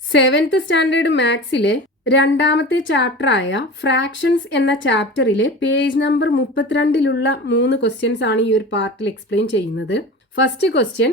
Seventh standard മാത്സിലെ രണ്ടാമത്തെ ചാപ്റ്ററായ fractions എന്ന ചാപ്റ്ററിലെ പേജ് നമ്പർ 32-ലുള്ള 3 ക്വസ്റ്റ്യൻസ് ആണ് ഈ ഒരു പാർട്ടിൽ എക്സ്പ്ലെയിൻ ചെയ്യുന്നത്. First question,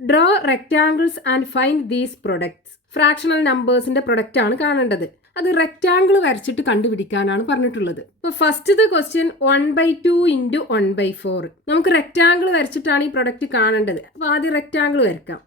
draw rectangles and find these products. Fractional നമ്പേഴ്സിന്റെ പ്രൊഡക്റ്റ് ആണ് കാണേണ്ടത്. അത് റെക്ടാങ്കിൾ വരച്ചിട്ട് കണ്ടുപിടിക്കാനാണ് പറഞ്ഞിട്ടുള്ളത്. ഇപ്പോൾ ഫസ്റ്റത്തെ ക്വസ്റ്റ്യൻ 1/2 ഇൻറ്റു 1/4. നമുക്ക് റെക്ടാങ്കിൾ വരച്ചിട്ടാണ് ഈ പ്രൊഡക്റ്റ് കാണേണ്ടത്. അപ്പോൾ ആദ്യം റെക്ടാങ്കിൾ വരക്കാം.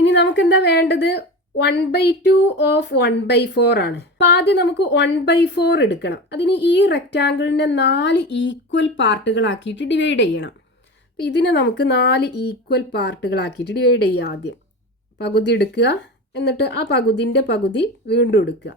ഇനി നമുക്ക് എന്താ വേണ്ടത്? 1/2 ഓഫ് 1/4 ആണ്. അപ്പൊ ആദ്യം നമുക്ക് 1/4 എടുക്കണം. അതിന് ഈ റെക്റ്റാങ്കിളിനെ 4 ഈക്വൽ പാർട്ടുകളാക്കിയിട്ട് ഡിവൈഡ് ചെയ്യണം. അപ്പം ഇതിനെ നമുക്ക് 4 ഈക്വൽ പാർട്ടുകളാക്കിയിട്ട് ഡിവൈഡ് ചെയ്യുക. ആദ്യം പകുതി എടുക്കുക, എന്നിട്ട് ആ പകുതിൻ്റെ പകുതി വീണ്ടും എടുക്കുക.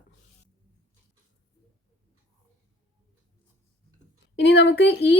ഇനി നമുക്ക് ഈ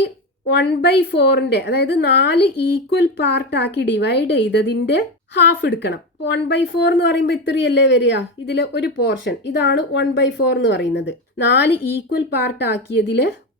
1/4ന്റെ അതായത് 4 ഈക്വൽ പാർട്ടാക്കി ഡിവൈഡ് ചെയ്തതിൻ്റെ ഹാഫ് എടുക്കണം. 1/4 എന്ന് പറയുമ്പോൾ ഇത്രയല്ലേ വരിക? ഇതിലെ ഒരു പോർഷൻ ഇതാണ് 1/4 എന്ന് പറയുന്നത്. 4 ഈക്വൽ പാർട്ട് ആക്കിയതിൽ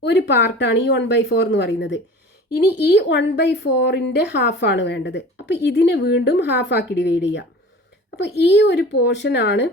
ഒരു പാർട്ടാണ് ഈ 1/4 എന്ന് പറയുന്നത്. ഇനി ഈ 1/4ന്റെ ഹാഫാണ് വേണ്ടത്. അപ്പോൾ ഇതിനെ വീണ്ടും ഹാഫ് ആക്കി ഡിവൈഡ് ചെയ്യാം. അപ്പോൾ ഈ ഒരു പോർഷനാണ്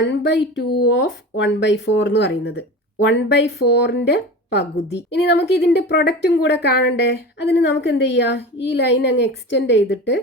1/2 ഓഫ് 1/4 എന്ന് പറയുന്നത്. 1/4ന്റെ പകുതി. ഇനി നമുക്ക് ഇതിന്റെ പ്രൊഡക്റ്റും കൂടെ കാണണ്ടേ? അതിന് നമുക്ക് എന്ത് ചെയ്യാം? ഈ ലൈൻ അങ്ങ് എക്സ്റ്റെൻഡ് ചെയ്തിട്ട്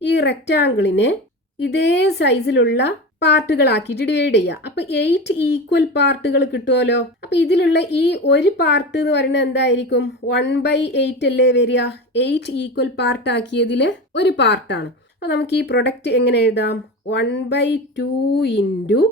ഈ റെക്റ്റാങ്കിളിനെ ഇതേ സൈസിലുള്ള പാർട്ടുകളാക്കിയിട്ട് ഡിവൈഡ് ചെയ്യുക. അപ്പൊ 8 ഈക്വൽ പാർട്ടുകൾ കിട്ടുമല്ലോ. അപ്പൊ ഇതിലുള്ള ഈ ഒരു പാർട്ട് എന്ന് പറയുന്നത് എന്തായിരിക്കും? 1/8 അല്ലേ വരിക? 8 ഈക്വൽ പാർട്ട് ആക്കിയതിൽ ഒരു പാർട്ടാണ്. അപ്പൊ നമുക്ക് ഈ പ്രൊഡക്റ്റ് എങ്ങനെ എഴുതാം? 1/2 ഇൻറ്റു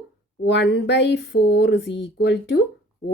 1/4 ഇസ് ഈക്വൽ ടു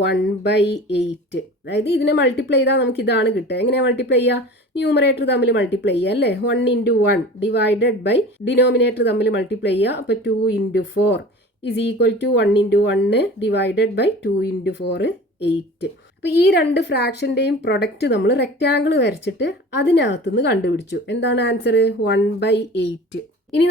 1/8. അതായത് ഇതിനെ മൾട്ടിപ്ലൈ ചെയ്താൽ നമുക്ക് ഇതാണ് കിട്ടുക. എങ്ങനെയാണ് മൾട്ടിപ്ലൈ ചെയ്യുക? ന്യൂമറേറ്റർ തമ്മിൽ മൾട്ടിപ്ലൈ ചെയ്യുക അല്ലേ? 1 ഇൻറ്റു 1 ഡിവൈഡഡ് ബൈ ഡിനോമിനേറ്റർ തമ്മിൽ മൾട്ടിപ്ലൈ ചെയ്യുക. അപ്പോൾ 2 into 4 is equal to 1 into 1 divided by 2 into 4 8. അപ്പോൾ ഈ രണ്ട് ഫ്രാക്ഷൻ്റെയും പ്രൊഡക്റ്റ് നമ്മൾ റെക്റ്റാങ്കിൾ വരച്ചിട്ട് അതിനകത്തുനിന്ന് കണ്ടുപിടിച്ചു. എന്താണ് ആൻസർ? 1/8. ഇനി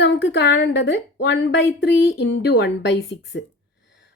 നമുക്ക് കാണേണ്ടത് 1/3 ഇൻറ്റു 1/6.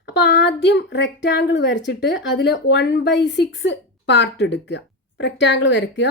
അപ്പോൾ ആദ്യം റെക്റ്റാങ്കിൾ വരച്ചിട്ട് അതിൽ 1/6 പാർട്ട് എടുക്കുക. റെക്റ്റാങ്കിൾ വരയ്ക്കുക.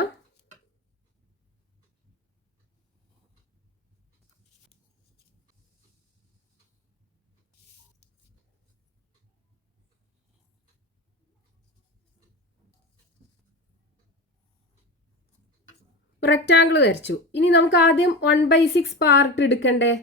റെക്റ്റാങ്കിൾ വരച്ചു. ഇനി നമുക്ക് ആദ്യം 1/6 പാർട്ട് എടുക്കണ്ടേ?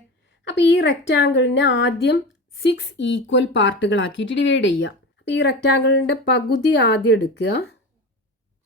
അപ്പോൾ ഈ റെക്റ്റാങ്കിളിനെ ആദ്യം 6 ഈക്വൽ പാർട്ടുകളാക്കിയിട്ട് ഡിവൈഡ് ചെയ്യുക. അപ്പോൾ ഈ റെക്റ്റാങ്കിളിൻ്റെ പകുതി ആദ്യം എടുക്കുക,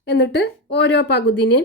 എന്നിട്ട് ഓരോ പകുതിനെ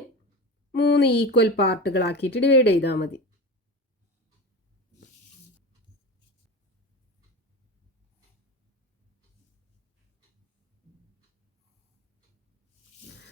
3 ഈക്വൽ പാർട്ടുകളാക്കിയിട്ട് ഡിവൈഡ് ചെയ്താൽ മതി.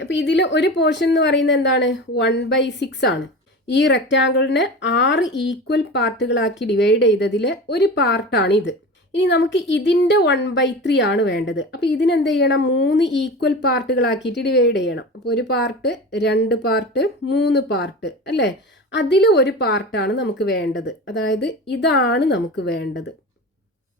അപ്പോൾ ഇതിൽ ഒരു പോർഷൻ എന്ന് പറയുന്നത് എന്താണ്? 1/6 ആണ്. ഈ റെക്റ്റാങ്കിളിനെ 6 ഈക്വൽ പാർട്ടുകളാക്കി ഡിവൈഡ് ചെയ്തതിൽ ഒരു പാർട്ടാണ് ഇത്. ഇനി നമുക്ക് ഇതിൻ്റെ 1/3 ആണ് വേണ്ടത്. അപ്പോൾ ഇതിനെന്ത് ചെയ്യണം? 3 ഈക്വൽ പാർട്ടുകളാക്കിയിട്ട് ഡിവൈഡ് ചെയ്യണം. അപ്പോൾ ഒരു പാർട്ട്, 2 പാർട്ട്, 3 പാർട്ട് അല്ലേ? അതിൽ ഒരു പാർട്ടാണ് നമുക്ക് വേണ്ടത്. അതായത് ഇതാണ് നമുക്ക് വേണ്ടത്.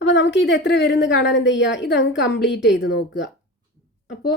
അപ്പോൾ നമുക്ക് ഇത് എത്ര വരുമെന്ന് കാണാൻ എന്ത് ചെയ്യുക? ഇതങ്ങ് കംപ്ലീറ്റ് ചെയ്ത് നോക്കുക. അപ്പോൾ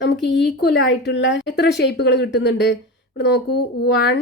നമുക്ക് ഈക്വൽ ആയിട്ടുള്ള എത്ര ഷേപ്പുകൾ കിട്ടുന്നുണ്ട്? ഇവിടെ നോക്കൂ. 1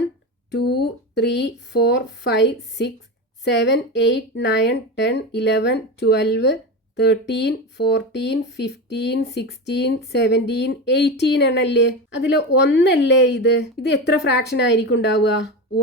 2 3 4 5 6 7 8 9 10 11 12 13 14 15 16 17 18 എണ്ണല്ലേ? അതിൽ ഒന്നല്ലേ ഇത്? ഇത് എത്ര ഫ്രാക്ഷൻ ആയിരിക്കും ഉണ്ടാവുക?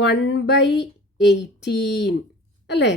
1/18 അല്ലേ?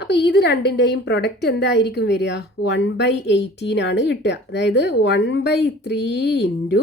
അപ്പോൾ ഇത് രണ്ടിൻ്റെയും പ്രൊഡക്റ്റ് എന്തായിരിക്കും വരിക? 1/18 ആണ് കിട്ടുക. അതായത് 1/3 ഇൻറ്റു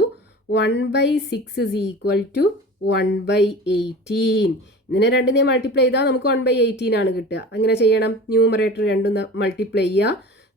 1/6 ഇസ് ഈക്വൽ ടു 1/18. ഇതിനെ രണ്ടിനെയും മൾട്ടിപ്ലൈ ചെയ്താൽ നമുക്ക് 1/18 ആണ് കിട്ടുക. അങ്ങനെ ചെയ്യണം. ന്യൂമറേറ്റർ രണ്ടും മൾട്ടിപ്ലൈ ചെയ്യുക.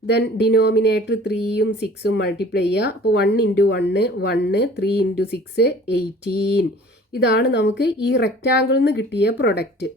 ദെൻ ഡിനോമിനേറ്റർ 3ഉം 6ഉം മൾട്ടിപ്ലൈ ചെയ്യുക. അപ്പോൾ 1 ഇൻറ്റു 1 1, 3 ഇൻറ്റു 6 18. ഇതാണ് നമുക്ക് ഈ റെക്റ്റാങ്കിളിൽ നിന്ന് കിട്ടിയ പ്രൊഡക്റ്റ്.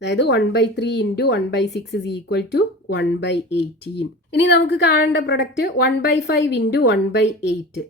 അതായത് 1/3 ഇൻറ്റു 1/6 ഇസ് ഈക്വൽ ടു 1/18. ഇനി നമുക്ക് കാണേണ്ട പ്രൊഡക്റ്റ് 1/5 ഇൻറ്റു 1/8.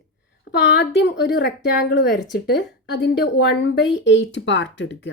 അപ്പോൾ ആദ്യം ഒരു റെക്റ്റാങ്കിൾ വരച്ചിട്ട് അതിൻ്റെ 1/8 പാർട്ട് എടുക്കുക.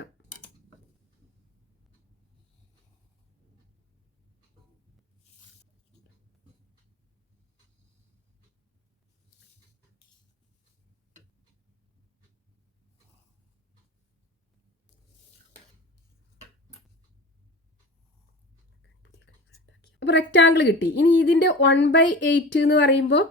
അപ്പോൾ റെക്റ്റാങ്കിൾ കിട്ടി. ഇനി ഇതിൻ്റെ 1/8 എന്ന് പറയുമ്പോൾ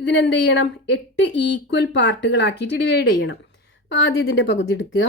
ഇതിനെന്ത് ചെയ്യണം? 8 ഈക്വൽ പാർട്ടുകളാക്കിയിട്ട് ഡിവൈഡ് ചെയ്യണം. അപ്പോൾ ആദ്യം ഇതിൻ്റെ പകുതി എടുക്കുക.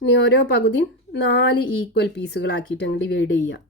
ഇനി ഓരോ പകുതിയും 4 ഈക്വൽ പീസുകളാക്കിയിട്ട് അങ്ങ് ഡിവൈഡ് ചെയ്യുക.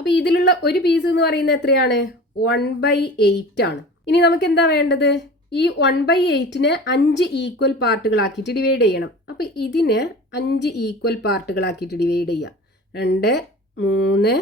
അപ്പോൾ ഇതിലുള്ള ഒരു പീസ് എന്ന് പറയുന്നത് എത്രയാണ്? 1/8 ആണ്. ഇനി നമുക്ക് എന്താ വേണ്ടത്? ഈ 1/8നെ 5 ഈക്വൽ പാർട്ടുകളാക്കിയിട്ട് ഡിവൈഡ് ചെയ്യണം. അപ്പോൾ ഇതിനെ 5 ഈക്വൽ പാർട്ടുകളാക്കിയിട്ട് ഡിവൈഡ് ചെയ്യുക. 2, 3,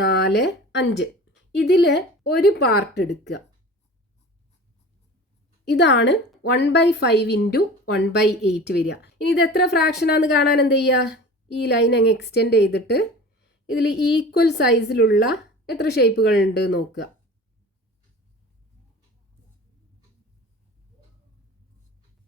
4, 5. ഇതിൽ ഒരു പാർട്ട് എടുക്കുക. ഇതാണ് 1/5 ഇൻറ്റു 1/8 വരിക. ഇനി ഇത് എത്ര ഫ്രാക്ഷനാന്ന് കാണാൻ എന്ത് ചെയ്യുക? ഈ ലൈൻ അങ്ങ് എക്സ്റ്റെൻഡ് ചെയ്തിട്ട് ഇതിൽ ഈക്വൽ സൈസിലുള്ള എത്ര ഷേപ്പുകൾ ഉണ്ട് നോക്കുക.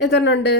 എത്ര ഉണ്ട്?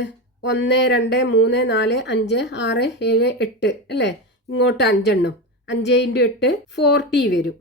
1, 2, 3, 4, 5, 6, 7, 8 അല്ലേ? ഇങ്ങോട്ട് 5 എണ്ണം. 5 × 8 40 വരും.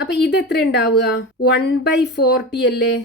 അപ്പം ഇത് എത്ര ഉണ്ടാവുക? 1/40 അല്ലേ?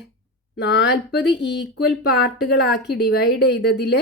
40 ഈക്വൽ പാർട്ടുകളാക്കി ഡിവൈഡ് ചെയ്തതിൽ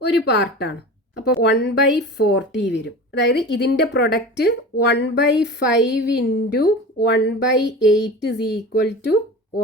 ഒരു പാർട്ടാണ്. അപ്പോൾ 1/40 വരും. അതായത് ഇതിൻ്റെ product 1/5 into 1/8 is equal to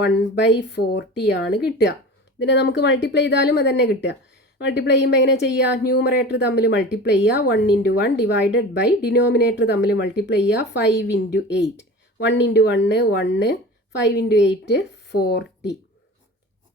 1/40 ആണ് കിട്ടുക. ഇതിനെ നമുക്ക് മൾട്ടിപ്ലൈ ചെയ്താലും അത് തന്നെ കിട്ടുക. മൾട്ടിപ്ലൈ ചെയ്യുമ്പോൾ എങ്ങനെ ചെയ്യുക? ന്യൂമറേറ്റർ തമ്മിൽ മൾട്ടിപ്ലൈ ചെയ്യുക. 1 × 1 ഡിവൈഡഡ് ബൈ ഡിനോമിനേറ്റർ തമ്മിൽ മൾട്ടിപ്ലൈ ചെയ്യുക. 5 × 8. 1 × 1 1, 5 × 8 40.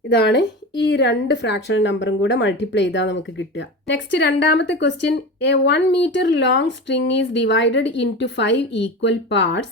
ഇതാണ് ഈ രണ്ട് ഫ്രാക്ഷണൽ നമ്പറും കൂടെ മൾട്ടിപ്ലൈ ചെയ്താൽ നമുക്ക് കിട്ടുക. നെക്സ്റ്റ് രണ്ടാമത്തെ question. A 1 meter long string is divided into 5 equal parts.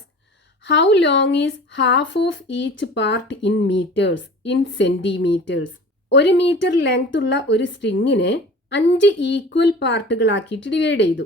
How long is half of each part in meters, in centimeters? 1 metre length ഉള്ള ഒരു സ്ട്രിങ്ങിനെ 5 ഈക്വൽ പാർട്ടുകളാക്കിയിട്ട് ഡിവൈഡ് ചെയ്തു.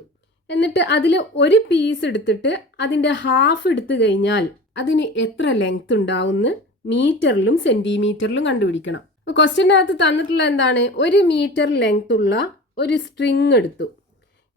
എന്നിട്ട് അതിൽ ഒരു പീസ് എടുത്തിട്ട് അതിൻ്റെ ഹാഫ് എടുത്തു കഴിഞ്ഞാൽ അതിന് എത്ര ലെങ്ത് ഉണ്ടാവുമെന്ന് മീറ്ററിലും സെൻറ്റിമീറ്ററിലും കണ്ടുപിടിക്കണം. അപ്പോൾ ക്വസ്റ്റ്യനകത്ത് തന്നിട്ടുള്ള എന്താണ്? 1 മീറ്റർ ലെങ്ത് ഉള്ള ഒരു സ്ട്രിങ് എടുത്തു.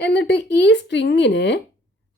എന്നിട്ട് ഈ സ്ട്രിങ്ങിനെ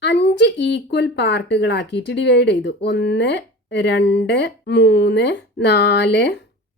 5 ഈക്വൽ പാർട്ടുകളാക്കിയിട്ട് ഡിവൈഡ് ചെയ്തു. 1, 2, 3, 4,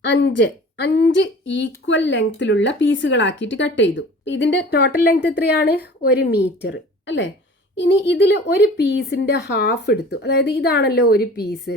5. 5 ഈക്വൽ ലെങ്ത്തിലുള്ള പീസുകളാക്കിയിട്ട് കട്ട് ചെയ്തു. ഇതിൻ്റെ ടോട്ടൽ ലെങ്ത് എത്രയാണ്? 1 മീറ്റർ അല്ലേ? ഇനി ഇതിൽ ഒരു പീസിൻ്റെ ഹാഫ് എടുത്തു. അതായത് ഇതാണല്ലോ ഒരു പീസ്.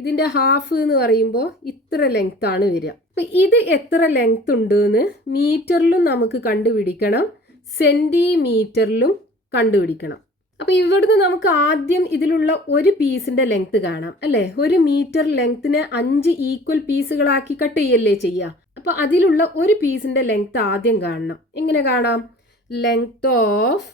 ഇതിൻ്റെ ഹാഫ് എന്ന് പറയുമ്പോൾ ഇത്ര ലെങ്ത് ആണ് വരിക. അപ്പം ഇത് എത്ര ലെങ്ത് ഉണ്ട് എന്ന് മീറ്ററിലും നമുക്ക് കണ്ടുപിടിക്കണം, സെൻറ്റിമീറ്ററിലും കണ്ടുപിടിക്കണം. അപ്പോൾ ഇവിടുന്ന് നമുക്ക് ആദ്യം ഇതിലുള്ള ഒരു പീസിൻ്റെ ലെങ്ത് കാണാം അല്ലേ? 1 മീറ്റർ ലെങ്ത്തിനെ 5 ഈക്വൽ പീസുകളാക്കി കട്ട് ചെയ്യല്ലേ ചെയ്യുക. അപ്പോൾ അതിലുള്ള ഒരു പീസിൻ്റെ ലെങ്ത് ആദ്യം കാണണം. എങ്ങനെ കാണാം? Length of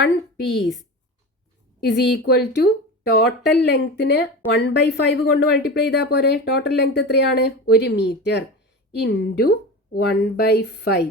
1 piece is equal to total ലെങ്ത്തിനെ 1/5 കൊണ്ട് മൾട്ടിപ്ലൈ ചെയ്താൽ പോരെ? ടോട്ടൽ ലെങ്ത് എത്രയാണ്? 1 metre into 1/5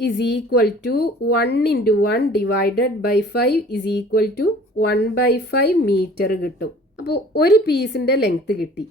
is equal to 1 × 1 divided by 5 is equal to 1/5 metre കിട്ടും. അപ്പോൾ ഒരു പീസിൻ്റെ ലെങ്ത് കിട്ടി.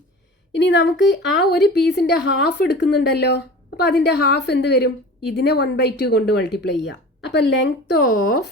ഇനി നമുക്ക് ആ ഒരു പീസിൻ്റെ ഹാഫ് എടുക്കുന്നുണ്ടല്ലോ. അപ്പോൾ അതിൻ്റെ ഹാഫ് എന്ത് വരും? ഇതിനെ 1/2 കൊണ്ട് മൾട്ടിപ്ലൈ ചെയ്യുക. അപ്പോൾ length of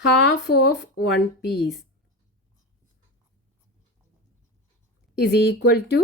half of 1 piece is equal to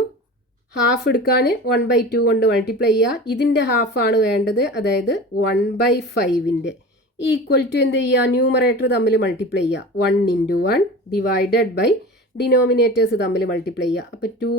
half എടുക്കാൻ 1/2 കൊണ്ട് മൾട്ടിപ്ലൈ ചെയ്യുക. ഇതിൻ്റെ ഹാഫാണ് വേണ്ടത്, അതായത് 1/5ൻ്റെ ഈക്വൽ ടു എന്ത് ചെയ്യുക? ന്യൂമറേറ്റർ തമ്മിൽ മൾട്ടിപ്ലൈ ചെയ്യുക. 1 × 1 ഡിവൈഡഡ് ബൈ ഡിനോമിനേറ്റേഴ്സ് തമ്മിൽ മൾട്ടിപ്ലൈ ചെയ്യുക. അപ്പോൾ 2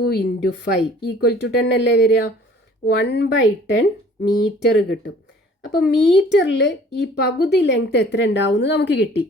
× 5 ഈക്വൽ ടു 10 അല്ലേ വരിക? 1/10 മീറ്റർ കിട്ടും. അപ്പോൾ മീറ്ററിൽ ഈ പകുതി ലെങ്ത് എത്ര ഉണ്ടാവും എന്ന് നമുക്ക് കിട്ടി.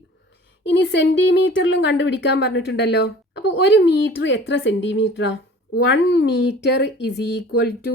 ഇനി സെൻറ്റിമീറ്ററിലും കണ്ടുപിടിക്കാൻ പറഞ്ഞിട്ടുണ്ടല്ലോ. അപ്പോൾ 1 മീറ്റർ എത്ര സെൻറ്റിമീറ്ററാണ്? 1 metre is equal to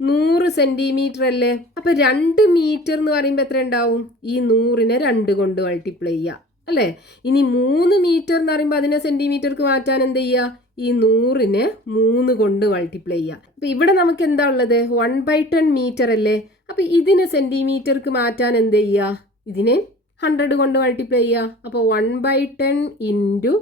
100 centimetre അല്ലേ? അപ്പോൾ 2 മീറ്റർ എന്ന് പറയുമ്പോൾ എത്ര ഉണ്ടാവും? ഈ 100നെ 2 കൊണ്ട് മൾട്ടിപ്ലൈ ചെയ്യുക അല്ലേ? ഇനി 3 മീറ്റർ എന്ന് പറയുമ്പോൾ അതിനെ സെൻറ്റിമീറ്റർക്ക് മാറ്റാൻ എന്ത് ചെയ്യുക? ഈ 100നെ 3 കൊണ്ട് മൾട്ടിപ്ലൈ ചെയ്യുക. അപ്പോൾ ഇവിടെ നമുക്ക് എന്താ ഉള്ളത്? 1/10 മീറ്റർ അല്ലേ? അപ്പോൾ ഇതിനെ സെൻറ്റിമീറ്റർക്ക് മാറ്റാൻ എന്ത് ചെയ്യുക? ഇതിനെ 100 കൊണ്ട് മൾട്ടിപ്ലൈ ചെയ്യുക. അപ്പോൾ 1/10 ഇൻറ്റു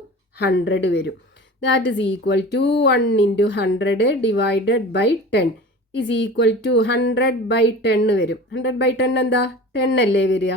100 വരും. That is equal to 1 × 100 divided by 10 is equal to 100/10 വരും. 100/10 എന്താ? 10 അല്ലേ വരിക?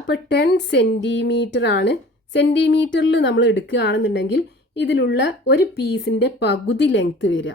അപ്പോൾ 10 സെൻറ്റിമീറ്റർ ആണ്. സെൻറ്റിമീറ്ററിൽ നമ്മൾ എടുക്കുകയാണെന്നുണ്ടെങ്കിൽ ഇതിലുള്ള ഒരു പീസിൻ്റെ പകുതി ലെങ്ത് വരിക.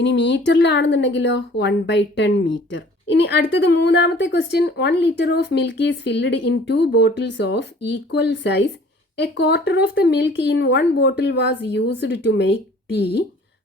ഇനി മീറ്ററിലാണെന്നുണ്ടെങ്കിലോ 1/10 മീറ്റർ. ഇനി അടുത്തത് മൂന്നാമത്തെ question. 1 litre of milk is filled in 2 bottles of equal size. A quarter of the milk in 1 bottle was used to make tea.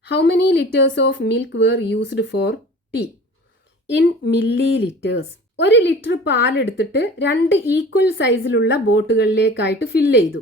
How many litres of milk were used for tea in millilitres? 1 litre പാലെടുത്തിട്ട് 2 equal സൈസിലുള്ള ബോട്ടുകളിലേക്കായിട്ട് fill ചെയ്തു.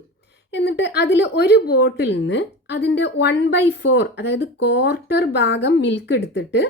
എന്നിട്ട് അതിൽ ഒരു ബോട്ടിൽ നിന്ന് അതിൻ്റെ 1/4 അതായത് ക്വാർട്ടർ ഭാഗം മിൽക്ക് എടുത്തിട്ട്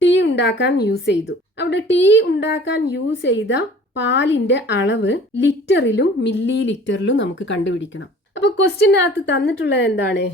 ടീ ഉണ്ടാക്കാൻ യൂസ് ചെയ്തു. അവിടെ ടീ ഉണ്ടാക്കാൻ യൂസ് ചെയ്ത പാലിൻ്റെ അളവ് ലിറ്ററിലും മില്ലി ലിറ്ററിലും നമുക്ക് കണ്ടുപിടിക്കണം. അപ്പോൾ ക്വസ്റ്റ്യനകത്ത് തന്നിട്ടുള്ളത് എന്താണ്?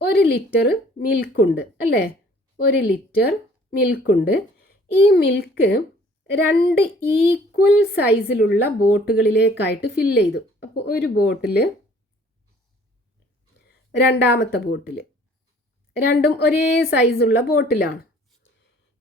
1 ലിറ്റർ മിൽക്കുണ്ട് അല്ലേ? 1 ലിറ്റർ മിൽക്കുണ്ട്. ഈ മിൽക്ക് 2 ഈക്വൽ സൈസിലുള്ള ബോട്ടുകളിലേക്കായിട്ട് ഫില്ല് ചെയ്തു. അപ്പോൾ ഒരു ബോട്ടിൽ, രണ്ടാമത്തെ ബോട്ടിൽ, രണ്ടും ഒരേ സൈസുള്ള ബോട്ടിലാണ്.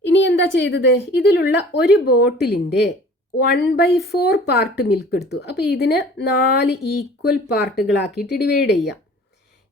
ഇനി എന്താ ചെയ്തത്? ഇതിലുള്ള ഒരു ബോട്ടിലിൻ്റെ 1/4 പാർട്ട് മിൽക്ക് എടുത്തു. അപ്പോൾ ഇതിനെ 4 ഈക്വൽ പാർട്ടുകളാക്കിയിട്ട് ഡിവൈഡ് ചെയ്യാം.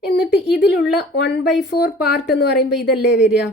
എന്നിട്ട് ഇതിലുള്ള 1/4 പാർട്ട് എന്ന് പറയുമ്പോൾ ഇതല്ലേ വരിക?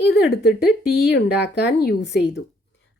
ഇതെടുത്തിട്ട് ടീ ഉണ്ടാക്കാൻ യൂസ് ചെയ്തു.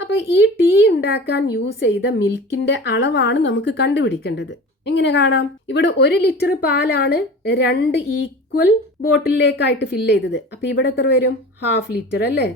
അപ്പോൾ ഈ ടീ ഉണ്ടാക്കാൻ യൂസ് ചെയ്ത മിൽക്കിൻ്റെ അളവാണ് നമുക്ക് കണ്ടുപിടിക്കേണ്ടത്. എങ്ങനെ കാണാം? ഇവിടെ 1 ലിറ്റർ പാലാണ് 2 ഈക്വൽ ബോട്ടിലേക്കായിട്ട് ഫില്ല് ചെയ്തത്. അപ്പോൾ ഇവിടെ എത്ര വരും? 1/2 ലിറ്റർ അല്ലേ?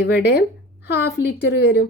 ഇവിടെയും 1/2 ലിറ്റർ വരും.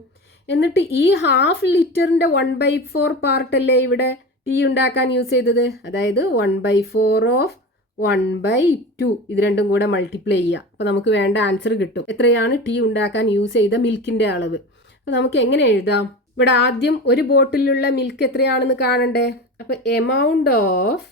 എന്നിട്ട് ഈ 1/2 ലിറ്ററിൻ്റെ 1/4 പാർട്ടല്ലേ ഇവിടെ ടീ ഉണ്ടാക്കാൻ യൂസ് ചെയ്തത്. അതായത് 1/4 ഓഫ് 1/2. ഇത് രണ്ടും കൂടെ മൾട്ടിപ്ലൈ ചെയ്യുക. അപ്പോൾ നമുക്ക് വേണ്ട ആൻസർ കിട്ടും. എത്രയാണ് ടീ ഉണ്ടാക്കാൻ യൂസ് ചെയ്ത മിൽക്കിൻ്റെ അളവ്? അപ്പോൾ നമുക്ക് എങ്ങനെ എഴുതാം? ഇവിടെ ആദ്യം ഒരു ബോട്ടിലുള്ള മിൽക്ക് എത്രയാണെന്ന് കാണണ്ടേ? അപ്പോൾ amount of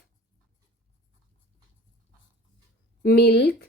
milk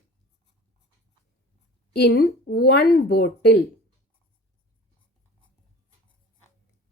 in 1 bottle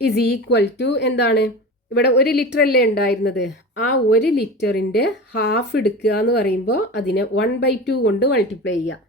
is equal to എന്താണ്? ഇവിടെ 1 ലിറ്റർ അല്ലേ ഉണ്ടായിരുന്നത്. ആ 1 ലിറ്ററിൻ്റെ ഹാഫ് എടുക്കുക എന്ന് പറയുമ്പോൾ അതിനെ 1/2 കൊണ്ട് മൾട്ടിപ്ലൈ ചെയ്യുക.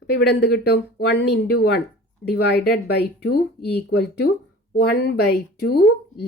അപ്പോൾ ഇവിടെ എന്ത് കിട്ടും? 1 × 1 divided by 2 equal to 1/2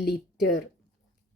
litre.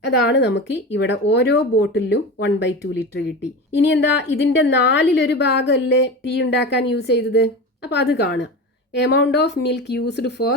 അതാണ് നമുക്ക് ഇവിടെ ഓരോ ബോട്ടിലും 1/2 ലിറ്റർ കിട്ടി. ഇനി എന്താ? ഇതിൻ്റെ 4/1 ഭാഗമല്ലേ ടീ ഉണ്ടാക്കാൻ യൂസ് ചെയ്തത്. അപ്പോൾ അത് കാണുക. Amount of milk used for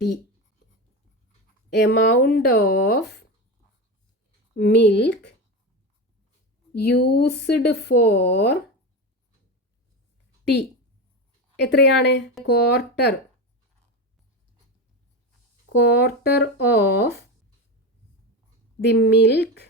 tea. Amount of milk used for tea എത്രയാണ്? Quarter of the milk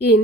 in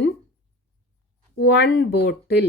1 bottle.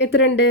എത്രയുണ്ട്?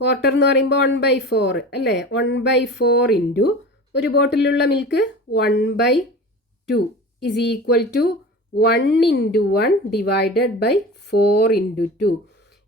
ക്വാർട്ടർ എന്ന് പറയുമ്പോൾ 1/4 അല്ലേ? 1/4 ഇൻറ്റു ഒരു ബോട്ടിലുള്ള milk 1/2 is equal to 1 × 1 divided by 4 × 2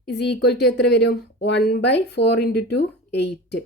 is equal to എത്ര വരും? 1/4 × 2 8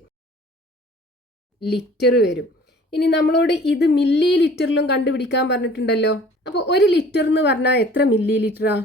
ലിറ്റർ വരും. ഇനി നമ്മളോട് ഇത് മില്ലി ലിറ്ററിലും കണ്ടുപിടിക്കാൻ പറഞ്ഞിട്ടുണ്ടല്ലോ. അപ്പോൾ 1 ലിറ്റർ എന്ന് പറഞ്ഞാൽ എത്ര മില്ലി ലിറ്ററാ?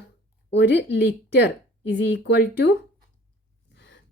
1 litre is equal to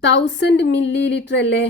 1000 millilitre അല്ലേ?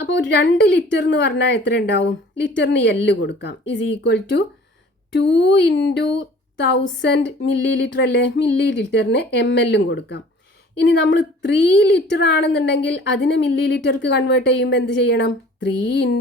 അപ്പോൾ 2 ലിറ്റർ എന്ന് പറഞ്ഞാൽ എത്ര ഉണ്ടാവും? ലിറ്ററിന് L കൊടുക്കാം. Is equal to 2 × 1000 millilitre അല്ലേ? മില്ലി ലിറ്ററിന് ml കൊടുക്കാം. ഇനി നമ്മൾ 3 ലിറ്റർ ആണെന്നുണ്ടെങ്കിൽ അതിനെ മില്ലി ലിറ്റർക്ക് കൺവേർട്ട് ചെയ്യുമ്പോൾ എന്ത് ചെയ്യണം? 3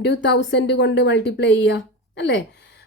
× 1000 കൊണ്ട് മൾട്ടിപ്ലൈ ചെയ്യുക അല്ലേ?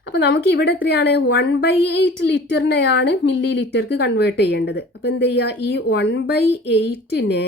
അപ്പോൾ നമുക്ക് ഇവിടെ എത്രയാണ്? 1/8 ലിറ്ററിനെയാണ് മില്ലി ലിറ്റർക്ക് കൺവേർട്ട് ചെയ്യേണ്ടത്. അപ്പോൾ എന്ത് ചെയ്യുക? ഈ 1/8നെ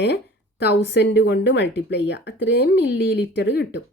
1000 കൊണ്ട് മൾട്ടിപ്ലൈ ചെയ്യുക. അത്രയും മില്ലി ലിറ്റർ കിട്ടും.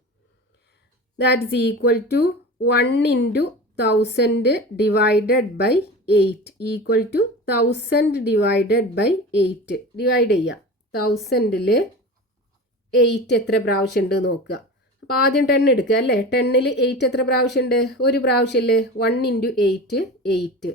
That is equal to 1 × 1000 divided by 8 equal to 1000 divided by 8. Divide ചെയ്യുക. 1000ൽ 8 എത്ര പ്രാവശ്യം ഉണ്ട് നോക്കുക. അപ്പോൾ ആദ്യം 10 എടുക്കുക അല്ലേ? 10ൽ 8 എത്ര പ്രാവശ്യം ഉണ്ട്? ഒരു പ്രാവശ്യമല്ലേ? 1 × 8 8.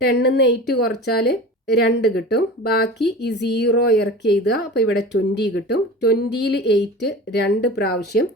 10ൽ നിന്ന് 8 കുറച്ചാൽ 2 കിട്ടും. ബാക്കി ഈ 0 ഇറക്കി എഴുതുക. അപ്പോൾ ഇവിടെ 20 കിട്ടും. 20ൽ 8 2 പ്രാവശ്യം.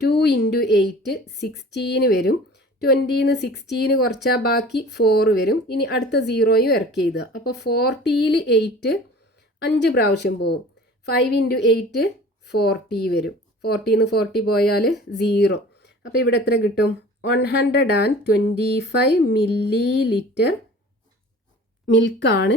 2 × 8 16 വരും. 20ൽ നിന്ന് 16 കുറച്ചാൽ ബാക്കി 4 വരും. ഇനി അടുത്ത 0യും ഇറക്കി എഴുതുക. അപ്പോൾ 40ൽ 8 5 പ്രാവശ്യം പോവും. 5 × 8 40 വരും. 40 നിന്ന് 40 പോയാൽ 0. അപ്പോൾ ഇവിടെ എത്ര കിട്ടും? 125 മില്ലി ലിറ്റർ മിൽക്കാണ്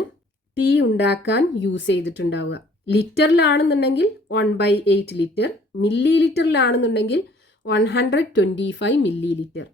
ടീ ഉണ്ടാക്കാൻ യൂസ് ചെയ്തിട്ടുണ്ടാവുക. ലിറ്ററിലാണെന്നുണ്ടെങ്കിൽ 1/8 ലിറ്റർ, മില്ലി ലിറ്ററിലാണെന്നുണ്ടെങ്കിൽ 125 മില്ലി ലിറ്റർ.